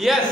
Yes,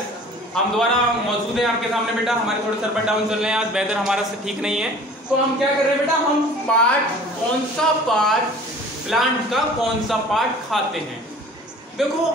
हम दोबारा मौजूद हैं आपके सामने बेटा। हमारे थोड़े सर्वर डाउन चल रहे हैं आज, वेदर हमारा से ठीक नहीं है, तो हम क्या कर रहे हैं बेटा, हम कौन सा पार्ट प्लांट का कौन सा पार्ट खाते हैं। देखो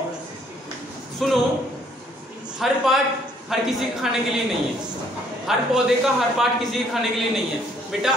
सुनो, हर पार्ट हर किसी के खाने के लिए नहीं है, हर पौधे का हर पार्ट किसी के खाने के लिए नहीं है बेटा।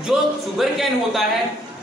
जो शुगर कैन होता है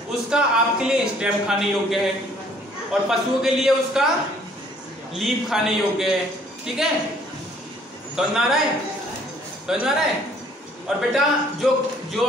उसका आपके लिए स्टेम खाने योग्य है, और पशुओं के लिए उसका लीफ खाने योग्य है। ठीक है, समझ में आ रहा है, समझ में आ रहा है। और बेटा जो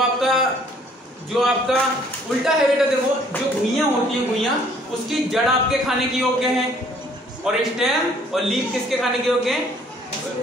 आपका उल्टा है बेटा, देखो जो घुइयां होती है, घुइयां उसकी जड़ आपके खाने की योग्य है, और स्टेम और लीफ किसके खाने के योग्य हैं?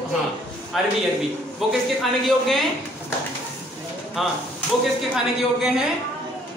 हाँ, अरबी वो किसके खाने के योग्य हैं? हाँ, वो किसके खाने के योग्य हैं?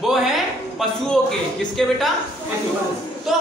वो है पशुओं के। किसके बेटा? पशुओं। तो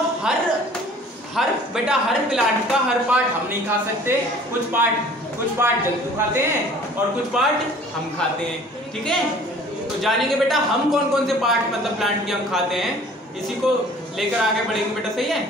हर बेटा हर प्लांट का हर पार्ट हम नहीं खा सकते, कुछ पार्ट जंतु खाते हैं और कुछ पार्ट हम खाते हैं। ठीक है, तो जानेंगे बेटा हम कौन कौन से पार्ट मतलब प्लांट के हम खाते हैं, इसी को लेकर आगे बढ़ेंगे बेटा। सही है,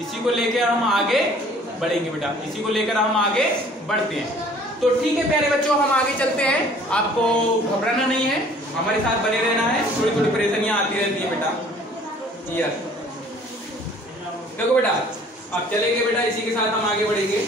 इसी को लेकर हम आगे बढ़ेंगे बेटा, इसी को लेकर हम आगे बढ़ते हैं। तो ठीक है प्यारे बच्चों, हम आगे चलते हैं। आपको घबराना नहीं है, हमारे साथ बने रहना है। थोड़ी थोड़ी परेशानियां आती रहती है बेटा। यस, देखो बेटा अब चलेंगे बेटा, इसी के साथ हम आगे बढ़ेंगे।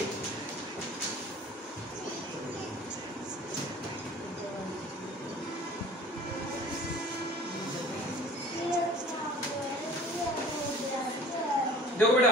देखो बेटा,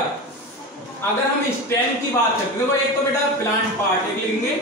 अगर हम स्टेम की बात करते हैं, देखो एक तो बेटा प्लांट पार्ट, एक लिखेंगे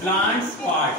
प्लांट्स पार्ट।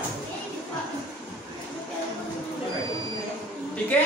ठीक है,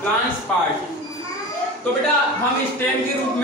प्लांट्स पार्ट। तो बेटा हम स्टेम के रूप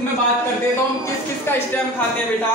में बात करते हैं, तो हम किस का स्टेम खाते हैं बेटा?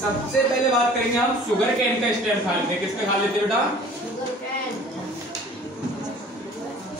सबसे पहले बात करेंगे हम शुगर कैन का स्टेम खा लेते हैं। किसका खा लेते हैं बेटा?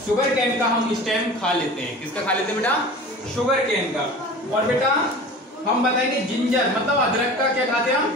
शुगर कैन का हम स्टेम खा लेते हैं। किसका खा लेते हैं बेटा? शुगर कैन का। और बेटा हम बताएंगे जिंजर मतलब अदरक का क्या खाते हैं हम?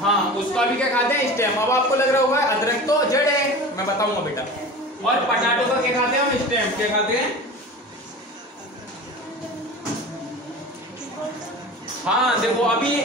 हाँ, उसका भी क्या खाते हैं? स्टेम। अब आपको लग रहा होगा अदरक तो जड़ है, मैं बताऊंगा बेटा। और पटाटो का क्या खाते हैं हम? स्टेम। क्या खाते हैं? हाँ देखो, अभी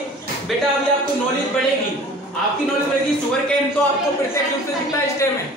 बेटा अभी आपको नॉलेज बढ़ेगी, आपकी नॉलेज बढ़ेगी। शुगर कैन तो आपको प्रत्यक्ष रूप से दिखता है स्टेम है।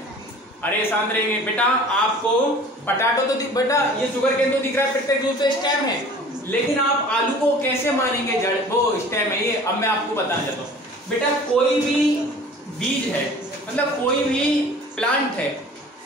अरे शांत रहेंगे बेटा, आपको पटाटो तो बेटा ये शुगर कैन तो दिख रहा है प्रत्यक्ष रूप से स्टेम है, लेकिन आप आलू को कैसे मानेंगे जड़ वो स्टेम है? ये अब मैं आपको बताना चाहता हूँ बेटा। कोई भी बीज है मतलब कोई भी प्लांट है,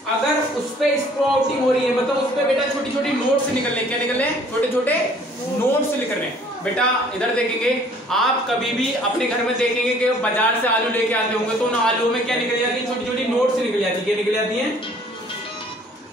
अगर उस पे स्प्राउटिंग हो रही है मतलब उस पे बेटा छोटी छोटी नोट्स निकल रहे हैं। क्या निकल रहे हैं? छोटे छोटे नोट्स निकल रहे हैं बेटा। इधर देखेंगे आप, कभी भी अपने घर में देखेंगे कि बाजार से आलू लेके आते होंगे, तो उन आलू में क्या निकल जाती है? छोटी छोटी नोट्स निकल जाती है। क्या निकल जाती है?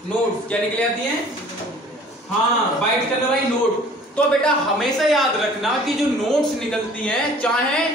नोट्स। क्या निकल जाती है? हाँ, व्हाइट कलर वाली नोट। तो बेटा हमेशा याद रखना कि जो नोट्स निकलती हैं, चाहे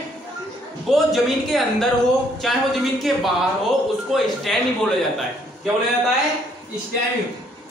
वो जमीन के अंदर हो चाहे वो जमीन के बाहर हो, उसको स्टेम ही बोला जाता है। क्या बोला जाता है? स्टेम।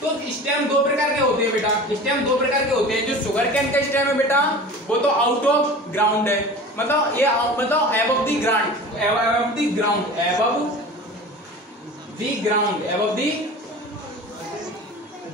तो स्टेम दो प्रकार के होते हैं बेटा, स्टेम दो प्रकार के होते हैं। जो शुगर कैन का स्टेम है बेटा, वो तो आउट ऑफ ग्राउंड है, मतलब ये मतलब above the ground, above the ground, above the ground, above the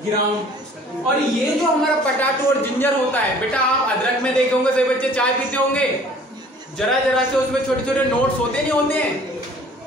ground. और ये जो हमारा पटाटो और जिंजर होता है बेटा, आप अदरक में देखे होंगे, सभी बच्चे चाय पीते होंगे, जरा जरा से उसमें छोटे छोटे नोट्स होते नहीं होते हैं?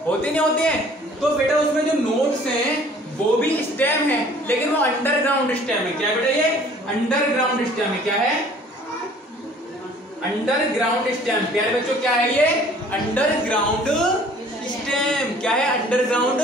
होते नहीं होते हैं? तो बेटा उसमें जो नोट्स हैं वो भी स्टेम है, लेकिन वो अंडरग्राउंड स्टेम है। क्या बेटा? ये अंडरग्राउंड स्टेम है। क्या है? Underground stem. प्यारे बच्चों क्या है ये? Underground stem. क्या है? Underground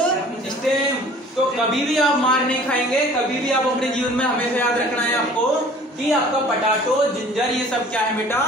stem. तो कभी भी आप मार नहीं खाएंगे, कभी भी आप अपने जीवन में हमेशा याद रखना है आपको कि आपका पटाटो जिंजर ये सब क्या है बेटा?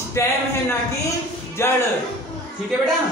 स्टेम है, ना कि जड़। ठीक है बेटा?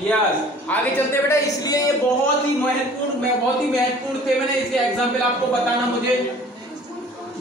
यस, आगे चलते बेटा। इसलिए ये बहुत ही महत्वपूर्ण थे, मैंने इसके एग्जाम्पल आपको बताना मुझे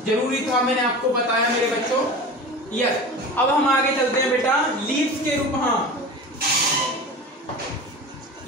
जरूरी था, मैंने आपको बताया मेरे बच्चों। यस, अब हम आगे चलते हैं बेटा लीव्स के रूप। हाँ,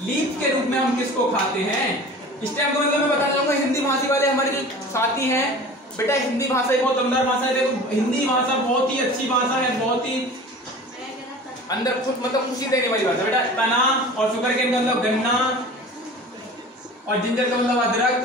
लीव्स के रूप में हम किसको खाते हैं? स्टेम को मतलब मैं बताना चाहूंगा, हिंदी भाषी वाले हमारे जो साथी हैं बेटा, हिंदी भाषा बहुत दमदार भाषा है। देखो हिंदी भाषा बहुत ही अच्छी भाषा है, बहुत ही अंदर मतलब खुशी देने वाली भाषा बेटा। तना और शुगर केन का मतलब गन्ना, और जिंजर का मतलब अदरक,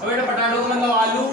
और बेटा पटाटो का मतलब आलू,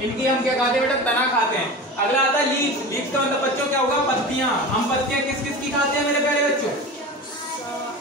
इनकी हम क्या खाते हैं बेटा, तना खाते हैं। अगला आता है लीव्स। लीव्स का मतलब बच्चों क्या होगा, पत्तियां। हम पत्तियां किस किस की खाते हैं मेरे प्यारे बच्चों,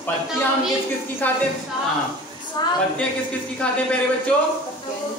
पत्तियां हम किस किस की खाते हैं, हाँ पत्तियां किस किस की खाते हैं प्यारे बच्चों,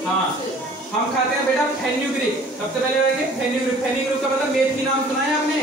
हाँ हम खाते हैं बेटा फेन्यूग्रीक। सबसे पहले रहेंगे फेन्यूग्रीक। फेन्यूग्रीक का मतलब मेथी, नाम सुना है आपने,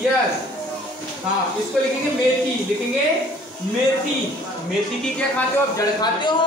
यस हाँ इसको लिखेंगे मेथी, लिखेंगे मेथी। मेथी की क्या खाते हो आप, जड़ खाते हो,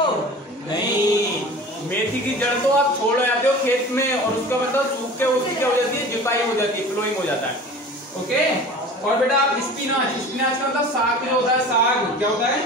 नहीं मेथी की जड़ तो आप छोड़ जाते हो खेत में, और उसका मतलब सूख के उसकी क्या हो जाती है, जुताई हो जाती है, फ्लोइंग हो जाता है, ओके। और बेटा आप स्पिनाच, स्पिनाच का मतलब साग जो होता है, साग क्या होता है,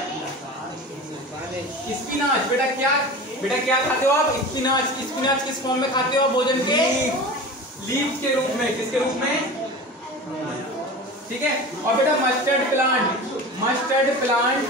स्पिनाच। बेटा क्या खाते हो आप, स्पिनाच। स्पिनाच किस फॉर्म में खाते हो आप, भोजन के लीव्स के रूप में, किसके रूप में, ठीक है। और बेटा मस्टर्ड प्लांट, मस्टर्ड प्लांट,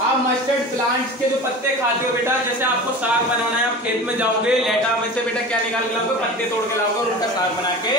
आप मस्टर्ड प्लांट के जो पत्ते खाते हो बेटा, जैसे आपको साग बनाना है, आप खेत में जाओगे, लेटा में से बेटा क्या निकाल के लाओगे, पत्ते तोड़ के लाओगे, और उनका साग बना के,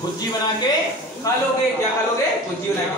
भुज्जी बना के खा लोगे। क्या खा लोगे, भुज्जी बना के,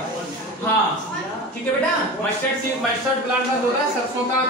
हाँ ठीक है बेटा। मस्टर्ड प्लांट का होता है सरसों का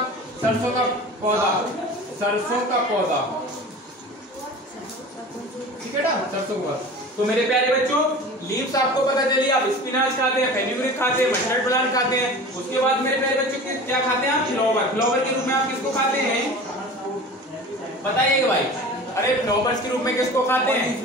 पौधा, सरसों का पौधा, ठीक है ना, सरसों का। तो मेरे प्यारे बच्चों लीव्स आपको पता चली, आप स्पिनाच खाते हैं, फेन्यूग्रीक खाते हैं, मस्टर्ड प्लांट खाते हैं। उसके बाद मेरे प्यारे बच्चों क्या खाते हैं आप, फ्लावर। फ्लावर के रूप में आप किसको खाते हैं, बताइएगा भाई। अरे फ्लावर्स के रूप में किसको खाते हैं,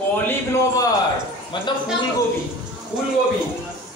कॉलीफ्लावर मतलब फूल गोभी, फूल गोभी,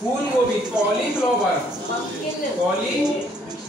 फूल गोभी, कॉलीफ्लावर, कॉली,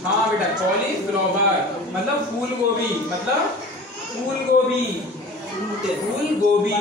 हाँ बेटा कॉलीफ्लावर मतलब फूल गोभी, मतलब फूल गोभी, फूल गोभी।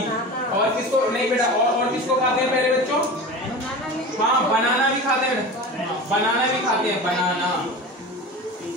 और किसको नहीं बेटा, और किसको खाते हैं पहले बच्चों, हाँ बनाना भी खाते हैं, बनाना भी खाते हैं, बनाना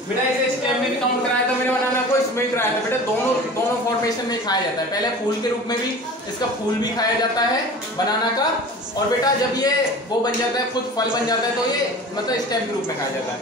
बेटा। इसे स्टेम में भी काउंट कराया था मैंने, बनाना को इसमें कराया था बेटा। दोनों फॉर्मेशन में खाया जाता है, पहले फूल के रूप में भी इसका फूल भी खाया जाता है बनाना का, और बेटा जब ये वो बन जाता है, खुद फल बन जाता है, तो ये मतलब स्टेम के रूप में खाया जाता है,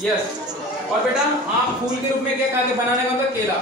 यस। और बेटा आप फूल के रूप में क्या खाते हैं, बनाना का मतलब केला।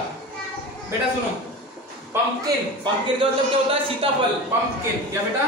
बेटा सुनो, पंपकिन, पंपकिन का मतलब क्या होता है, सीताफल, पंपकिन। क्या बेटा,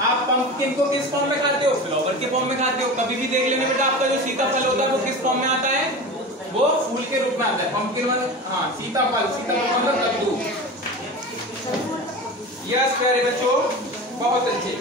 आप पंपकिन को किस फॉर्म में खाते हो, फ्लावर के फॉर्म में खाते हो। कभी भी देख लेना बेटा, आपका जो सीताफल होता है वो किस फॉर्म में आता है, वो फूल के रूप में आता है। पंपकिन मतलब हाँ सीताफल, सीताफल मतलब कद्दू, यस प्यारे बच्चों बहुत अच्छे।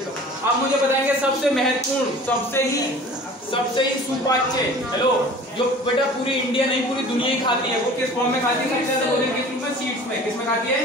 अब मुझे बताएंगे सबसे महत्वपूर्ण, सबसे ही सुपाच्य, हेलो, जो बेटा पूरी इंडिया नहीं पूरी दुनिया ही खाती है, वो किस फॉर्म में खाती है, सबसे ज्यादा भोजन किस रूप में, सीड्स में। किस में खाती है,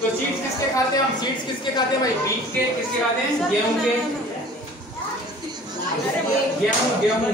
तो सीड्स किसके खाते हैं हम, सीड्स किसके खाते हैं भाई, बीट के। किसके खाते हैं, गेहूं के, गेहूं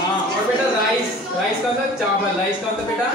हाँ। और बेटा राइस, राइस का मतलब चावल, राइस का मतलब बेटा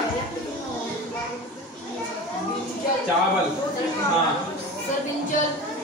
चावल, हाँ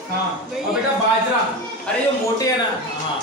हाँ। और बेटा बाजरा, अरे जो मोटे है ना, हाँ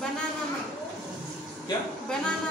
बनाना, क्या बनाना,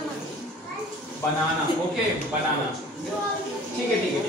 बनाना, ओके बनाना, ठीक है ठीक है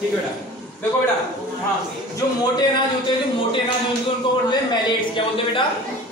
ठीक है बेटा। देखो बेटा, हाँ जो मोटे अनाज होते हैं, जो मोटे अनाज होते हैं उनको बोलते हैं मैलेट्स। क्या बोलते हैं बेटा,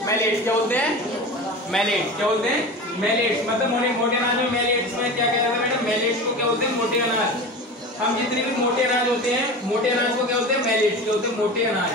मैलेट्स। क्या बोलते हैं, मैलेट्स। क्या बोलते हैं, मैलेट्स। मतलब मोटे अनाज में मैलेट्स में क्या कहता है बेटा, मैलेट्स को क्या बोलते हैं, मोटे अनाज। हम जितने भी मोटे अनाज होते हैं, मोटे अनाज को क्या होते हैं, मैलेट्स। क्या होते हैं, मोटे अनाज।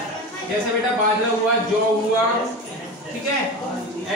जैसे बेटा बाजरा हुआ, जौ हुआ, ठीक है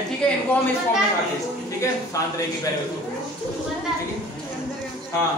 ठीक है, इनको हम इस फॉर्म में खाते हैं, ठीक है। शांत रहेगी पहले बच्चों, ठीक है, हाँ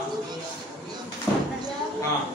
हाँ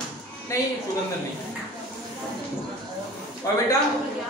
नहीं सुगंधन नहीं। और बेटा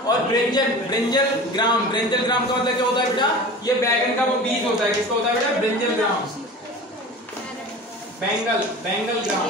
और ब्रिंजल ग्राम, ब्रिंजल ग्राम का मतलब क्या होता है बेटा, ये बैगन का वो बीज होता है। किसका होता है बेटा, ब्रिंजल ग्राम, बैंगल ग्राम,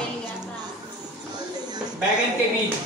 बैगन के बीज।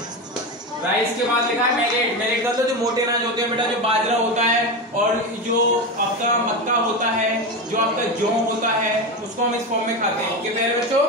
राइस के बाद लिखा है मैलेट। मैलेट का मतलब जो मोटे अनाज होते हैं बेटा, जो बाजरा होता है और जो आपका मक्का होता है, जो आपका जौ होता है, उसको हम इस फॉर्म में खाते हैं। ओके प्यारे बच्चों,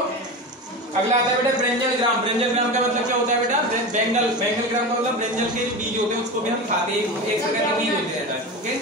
अगला आता है बेटा ब्रिंजल ग्राम। ब्रिंजल ग्राम का मतलब क्या होता है बेटा, बैंगल ग्राम का मतलब ब्रिंजल के बीज होते हैं, उसको भी हम खाते हैं, एक प्रकार के बीज होते हैं, ओके।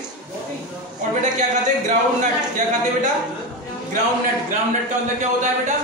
और बेटा क्या खाते हैं, ग्राउंड नट। क्या खाते हैं बेटा, ग्राउंड नट। ग्राउंड नट का मतलब क्या होता है बेटा,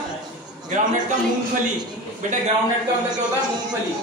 ग्राउंड नट का मूंगफली। बेटा ग्राउंड नट का मतलब क्या होता है, मूंगफली,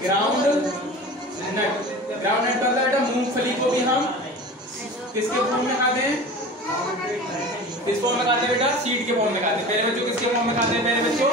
ग्राउंड नट। ग्राउंड नट का मतलब बेटा मूंगफली को भी हम किसके फॉर्म में खाते हैं, किस फॉर्म में खाते हैं बेटा, सीड के फॉर्म में खाते हैं। पहले बच्चों किसके फॉर्म में खाते हैं, पहले बच्चों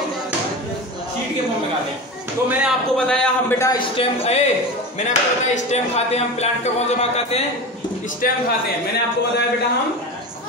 सीड के फॉर्म में खाते हैं। तो मैंने आपको बताया हम बेटा मैंने आपको बताया स्टेम खाते हैं हम। प्लांट का कौन सा भाग खाते हैं? स्टेम खाते हैं। मैंने आपको बताया बेटा हम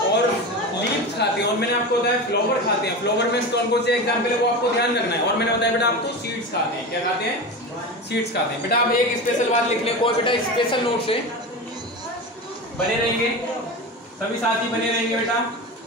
और लीफ खाते हैं, और मैंने आपको बताया फ्लावर खाते हैं। फ्लावर में कौन कौन से एग्जाम्पल है वो आपको ध्यान रखना है। और मैंने बताया बेटा आपको सीड्स खाते हैं। क्या खाते हैं? सीड्स खाते हैं। बेटा आप एक स्पेशल बात लिख ले, कोई बेटा स्पेशल नोट से बने रहेंगे, सभी साथी बने रहेंगे बेटा।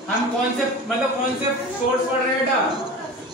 हम कौन से सोर्स पढ़ रहे हैं बेटा?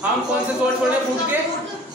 हम कौन से सोर्स पढ़ रहे हैं? फूड के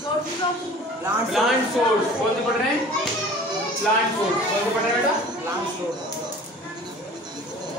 प्लांट सोर्स। कौन से पढ़ रहे हैं? Plant source. कौन से पढ़ रहे हैं बेटा? Plant source.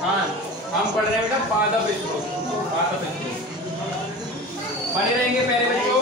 हाँ, हम पढ़ रहे हैं बेटा पादप स्रोत। बने रहेंगे पहले बच्चों,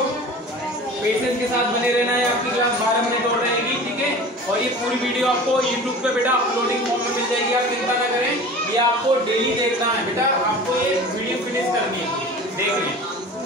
पेशेंस के साथ बने रहना है। आपकी क्लास 12 मिनट और रहेगी, ठीक है। और ये पूरी वीडियो आपको YouTube पे बेटा अपलोडिंग फॉर्म में मिल जाएगी, आप चिंता ना करें। ये आपको डेली देखना है बेटा, आपको ये वीडियो फिनिश करनी है। देख लें,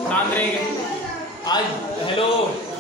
शांत रहेंगे आज। हेलो,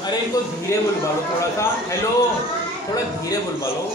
अरे इनको धीरे बुलवा लो थोड़ा सा। हेलो, थोड़ा धीरे बुलवा लो।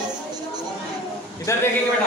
इधर देखेंगे बेटा।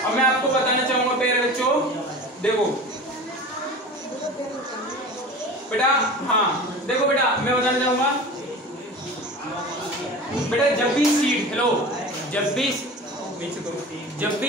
अब मैं आपको बताना चाहूंगा प्यारे बच्चों, देखो बेटा, हाँ देखो बेटा, मैं बताना चाहूंगा बेटा, जब भी सीड, हेलो, जब भी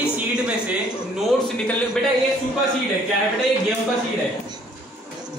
सीड में से नोट्स निकलने, बेटा ये सूखा सीड है। क्या है बेटा? ये गेहूं का सीड है।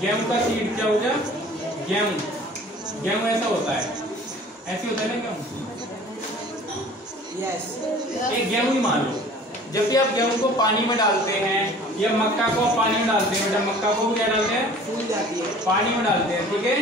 गेहूं का सीड क्या हो गया? गेहूं ऐसा होता है, ऐसे होता है ना गेहूं। एक गेहूं ही मान लो, जब भी आप गेहूं को पानी में डालते हैं या मक्का को पानी में डालते हैं बेटा, मक्का को क्या डालते हैं? फूल जाती है, पानी में डालते हैं, ठीक है।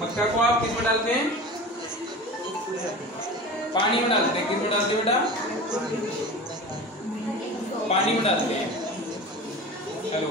मक्का को आप किस में डालते हैं? पानी में डालते हैं। किस में डालते हैं बेटा? पानी में डालते हैं। हेलो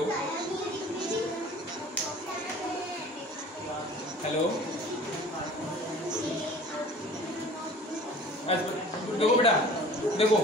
हेलो, देखो बेटा, देखो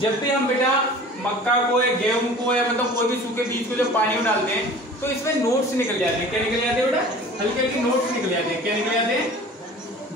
जब भी हम बेटा मक्का को या गेहूं को या मतलब कोई भी सूखे बीज को जब पानी में डालते हैं तो इसमें नोट्स निकल जाते हैं। क्या निकल जाते हैं बेटा? हल्के हल्के नोट्स निकल जाते हैं। क्या निकल जाते हैं?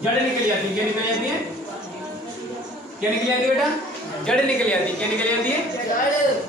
जड़ निकल जाती है। क्या निकल जाती है? क्या निकल जाती है बेटा? जड़ निकल जाती है। क्या निकल जाती है?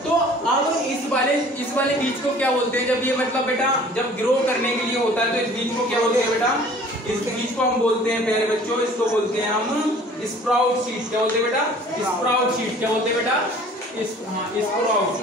तो अब इस वाले बीज को क्या बोलते हैं? जब ये मतलब बेटा जब ग्रो करने के लिए होता है तो इस बीज को क्या बोलते हैं बेटा? इस बीज को हम बोलते हैं प्यारे बच्चों, इसको बोलते हैं हम स्प्राउट सीड। क्या बोलते हैं बेटा? Sprout seed. क्या बोलते हैं बेटा? स्प्राउट।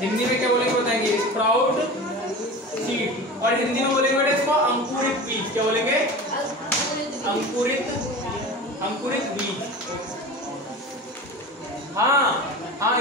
हिंदी में क्या बोलेंगे बताएंगे? Sprout seed. और हिंदी में बोलेंगे बेटा इसको अंकुरित बीज। क्या बोलेंगे? अंकुरित बीज। हाँ,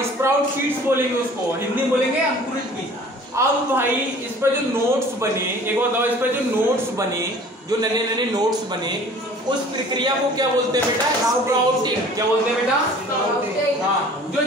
स्प्राउट सीड्स बोलेंगे उसको, हिंदी में बोलेंगे अंकुरित बीज। अब भाई इस पर जो नोट्स बने, एक बार बताओ, इस पर जो नोट्स बने, जो नन्हे नन्हे नोट्स बने, उस प्रक्रिया को क्या बोलते हैं बेटा? स्प्राउटिंग। क्या बोलते हैं बेटा? हाँ, जो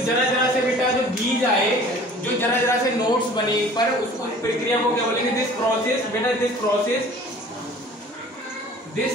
जरा से बेटा जो बीज आए, जो जरा से नोट्स बने पर उस प्रक्रिया को क्या बोलेंगे? दिस प्रोसेस बेटा, this process is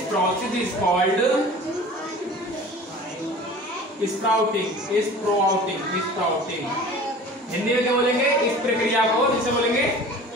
called sprouting. Hindi में क्या बोलेंगे? इस प्रक्रिया को, जिसे बोलेंगे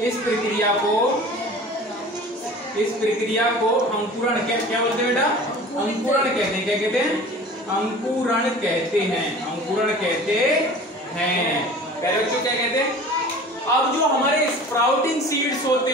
इस प्रक्रिया को अंकुरण। क्या बोलते हैं बेटा? अंकुरण कहते हैं। क्या कहते हैं? अंकुरण कहते हैं। पहले बच्चों क्या कहते हैं? अब जो हमारे स्प्राउटिंग सीड्स होते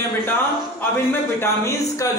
हैं, बेटा, अब इनमें विटामिन्स का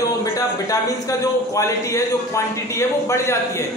जो क्वालिटी है, जो क्वांटिटी है वो बढ़ जाती है।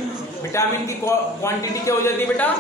विटामिन की क्वांटिटी क्या हो जाती है बेटा?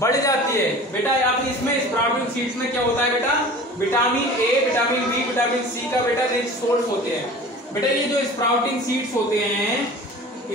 बढ़ जाती है बेटा। आप इसमें स्प्राउटिंग सीड्स में क्या होता है बेटा? Vitamin A, vitamin B, vitamin C का बेटा रिच सोर्स होते हैं। बेटा ये जो स्प्राउटिंग सीड्स होते हैं,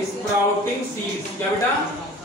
स्प्राउटिंग सीड्स, क्या बेटा?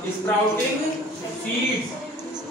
Sprouting seeds.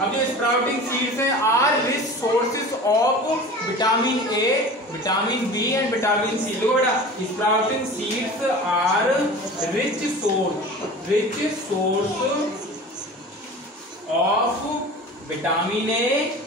अब जो स्प्राउटिंग सीड्स हैं are rich sources of vitamin A, vitamin B and vitamin C. देखो बेटा, sprouting seeds are rich source of vitamin A,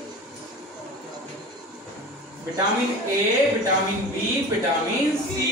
vitamin B, vitamin C.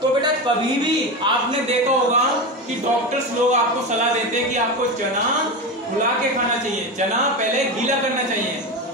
तो बेटा कभी भी आपने देखा होगा कि डॉक्टर्स लोग आपको सलाह देते हैं कि आपको चना फुला के खाना चाहिए, चना पहले गीला करना चाहिए।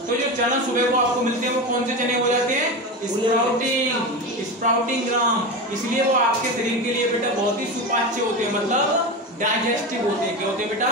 तो जो चना सुबह को आपको मिलते हैं वो कौन से चने हो जाते हैं? स्प्राउटिंग ग्राम। इसलिए वो आपके शरीर के लिए बेटा बहुत ही सुपाच्य होते हैं, मतलब डाइजेस्टिव होते हैं। क्या होते हैं बेटा?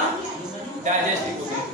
डाइजेस्टिव होते हैं।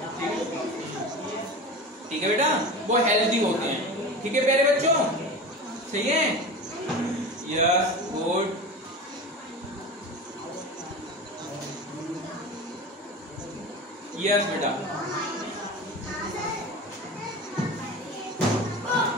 ठीक है बेटा, वो हेल्दी होते हैं। ठीक है प्यारे बच्चों, सही है? Yes, good. यस बेटा।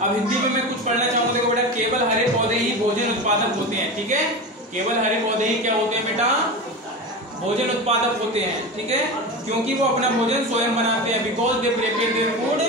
अब हिंदी में मैं कुछ पढ़ना चाहूंगा। देखो बेटा, केवल हरे पौधे ही भोजन उत्पादक होते हैं, ठीक है? केवल हरे पौधे ही क्या होते हैं बेटा? भोजन उत्पादक होते हैं, ठीक है? क्योंकि वो अपना भोजन स्वयं बनाते हैं। Because they prepare their food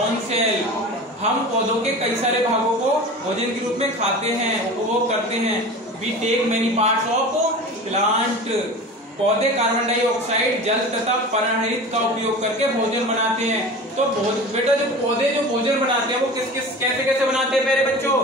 on self. हम पौधों के कई सारे भागों को भोजन के रूप में खाते हैं, उपभोग करते हैं। We take many parts of plant. पौधे कार्बन डाइऑक्साइड, जल तथा परागणित का उपयोग करके भोजन बनाते हैं। तो बेटा जो पौधे जो भोजन बनाते हैं वो कैसे कैसे बनाते हैं मेरे बच्चों?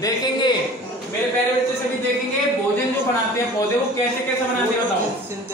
देखेंगे मेरे प्यारे बच्चे सभी, देखेंगे भोजन जो बनाते हैं पौधे वो कैसे कैसे बनाते हैं, बताओ।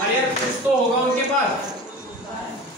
अरे यार कुछ तो होगा उनके पास,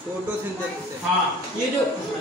फोटोसिंथेसिस। हाँ, ये जो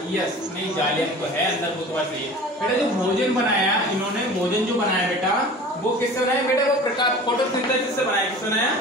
यस नहीं जालियां तो है अंदर, वो तो बात सही है बेटा। जो भोजन बनाया इन्होंने, भोजन जो बनाया बेटा वो किससे बनाया बेटा? वो प्रकाश फोटोसिंथेसिस से बनाया। किससे बनाया?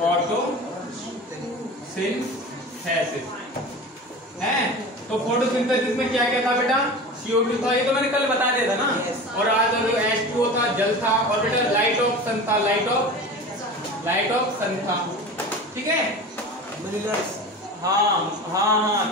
फोटोसिंथेसिस है। तो फोटोसिंथेसिस में क्या क्या था बेटा? CO2 था, ये तो मैंने कल बता दिया था ना। और आज H2O था, जल था। और बेटा लाइट ऑफ सन था, लाइट ऑफ सन था, ठीक है? हाँ,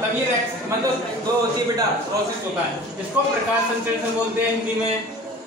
तब ये मतलब दो होती है बेटा, प्रोसेस होता है। इसको प्रकाश संश्लेषण बोलते हैं हिंदी में,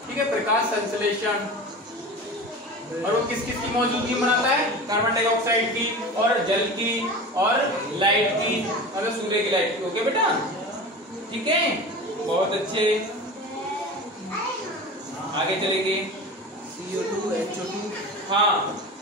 ठीक है? प्रकाश संश्लेषण। और वो किस किस की मौजूदगी में बनाता है? कार्बन डाइऑक्साइड की और जल की और लाइट की, मतलब सूर्य की लाइट की। ओके बेटा, ठीक है? बहुत अच्छे, आगे चलेंगे। CO2 HO2। हाँ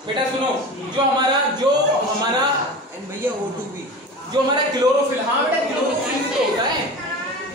बेटा सुनो, जो हमारा भैया O2 भी, जो हमारा क्लोरोफिल। हाँ बेटा, क्लोरोफिल तो होता है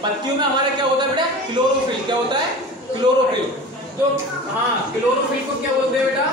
पत्तियों में। हमारा क्या होता है बेटा? क्लोरोफिल। क्या होता है? क्लोरोफिल। तो हाँ, क्लोरोफिल को क्या बोलते हैं बेटा?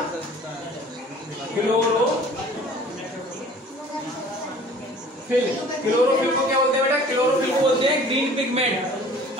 क्लोरोफिल को क्या बोलते हैं बेटा? क्लोरोफिल को बोलते हैं ग्रीन पिगमेंट।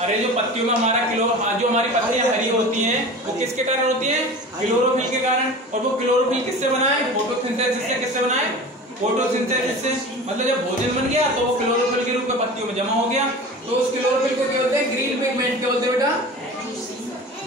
अरे जो पत्तियों में हमारा जो हमारी पत्तियां हरी होती हैं वो किसके कारण होती हैं? क्लोरोफिल के कारण। और वो क्लोरोफिल किससे बना है? फोटोसिंथेसिस से। किससे बना है? फोटोसिंथेसिस से। मतलब जब भोजन बन गया तो वो क्लोरोफिल के रूप में पत्तियों में जमा हो गया। तो उस क्लोरोफिल को क्या बोलते हैं? Green pigment. क्या बोलते हैं बेटा?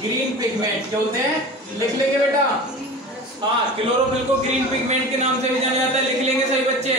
Green pigment. क्या होते हैं? लिख लेंगे बेटा। हाँ, क्लोरोफिल को ग्रीन पिगमेंट के नाम से भी जाना जाता है। लिख लेंगे सभी बच्चे,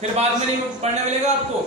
फिर बाद में नहीं पढ़ने मिलेगा आपको।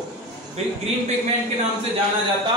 ग्रीन पिगमेंट के नाम से जाना जाता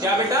क्या बेटा?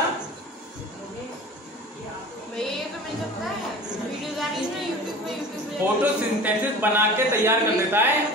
फोटोसिंथेसिस बना के तैयार कर देता है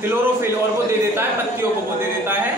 क्लोरोफिल, और वो दे देता है पत्तियों को। वो दे देता है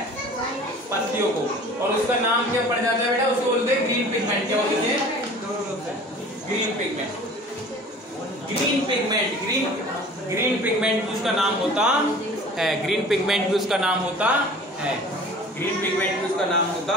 पत्तियों को, और उसका नाम क्या पड़ जाता है बेटा? उसको बोलते हैं ग्रीन पिगमेंट। क्या बोलते हैं? Green pigment. Green pigment, green pigment भी उसका नाम होता है। ग्रीन पिगमेंट भी उसका नाम होता है। ग्रीन पिगमेंट भी उसका नाम होता।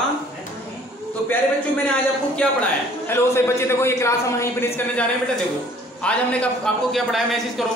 तो प्यारे बच्चों, मैंने आज आपको क्या पढ़ाया? हेलो सभी बच्चे, देखो ये क्लास हम यहीं फिनिश करने जा रहे हैं बेटा। देखो आज हमने आपको क्या पढ़ाया, मैसेज करो।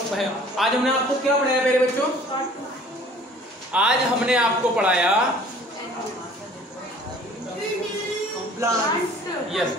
आज हमने आपको क्या पढ़ाया प्यारे बच्चों? आज हमने आपको पढ़ाया यस,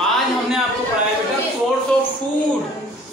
आज हमने आपको पढ़ाया बेटा source of food.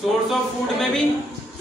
Source of food में भी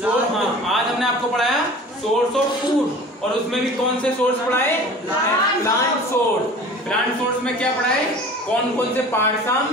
हाँ, आज हमने आपको पढ़ाया सोर्स ऑफ फूड, और उसमें भी कौन से सोर्स पढ़ाए? Plant source. प्लांट सोर्स में क्या पढ़ाए? कौन कौन से पार्ट्स हम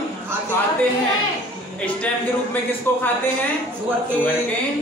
खाते हैं। स्टेम के रूप में किसको खाते हैं? Sugarcane,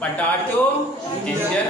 potato, ginger.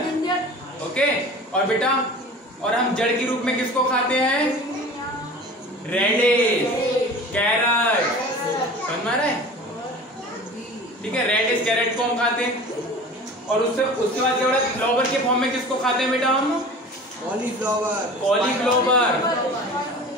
ओके, और बेटा और हम जड़ के रूप में किसको खाते हैं? Radish, carrot. समझ में आ रहा है? ठीक है, रेडिश कैरेट को हम खाते हैं। और उसके बाद क्या होता है? फ्लावर के फॉर्म में किसको खाते हैं बेटा हम? कॉलीफ्लावर।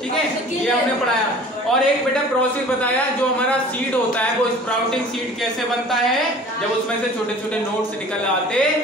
ठीक है, ये हमने पढ़ाया। और एक बेटा प्रोसेस बताया, जो हमारा सीड होता है वो स्प्राउटिंग सीड कैसे बनता है, जब उसमें से छोटे छोटे नोट्स निकल आते हैं।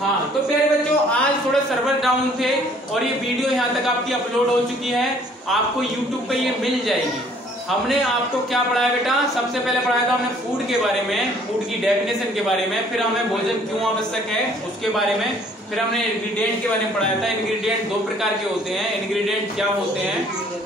हाँ, तो प्यारे बच्चों, आज थोड़े सर्वर डाउन थे और ये वीडियो यहाँ तक आपकी अपलोड हो चुकी है। आपको यूट्यूब पे ये मिल जाएगी। हमने आपको क्या पढ़ाया बेटा? सबसे पहले पढ़ाया था हमने फूड के बारे में, फूड की डेफिनेशन के बारे में। फिर हमें भोजन क्यों आवश्यक है उसके बारे में। फिर हमने इंग्रेडिएंट के बारे में पढ़ाया था। इंग्रेडिएंट दो प्रकार के होते हैं, इंग्रेडिएंट क्या होते हैं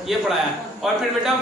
ये पढ़ाया। और फिर बेटा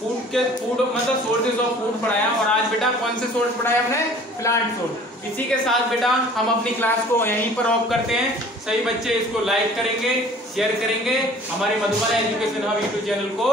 फूड मतलब सोर्सेज ऑफ फूड पढ़ाया। और आज बेटा कौन से सोर्स पढ़ाया हमने? Plant source. इसी के साथ बेटा हम अपनी क्लास को यहीं पर ऑफ करते हैं। सही बच्चे इसको लाइक करेंगे, शेयर करेंगे, हमारे Madhubala education hub YouTube channel को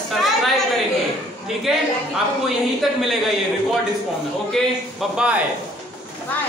सब्सक्राइब करेंगे। ठीक है, आपको यहीं तक मिलेगा ये रिकॉर्ड इस फॉर्म में। Okay, bye bye.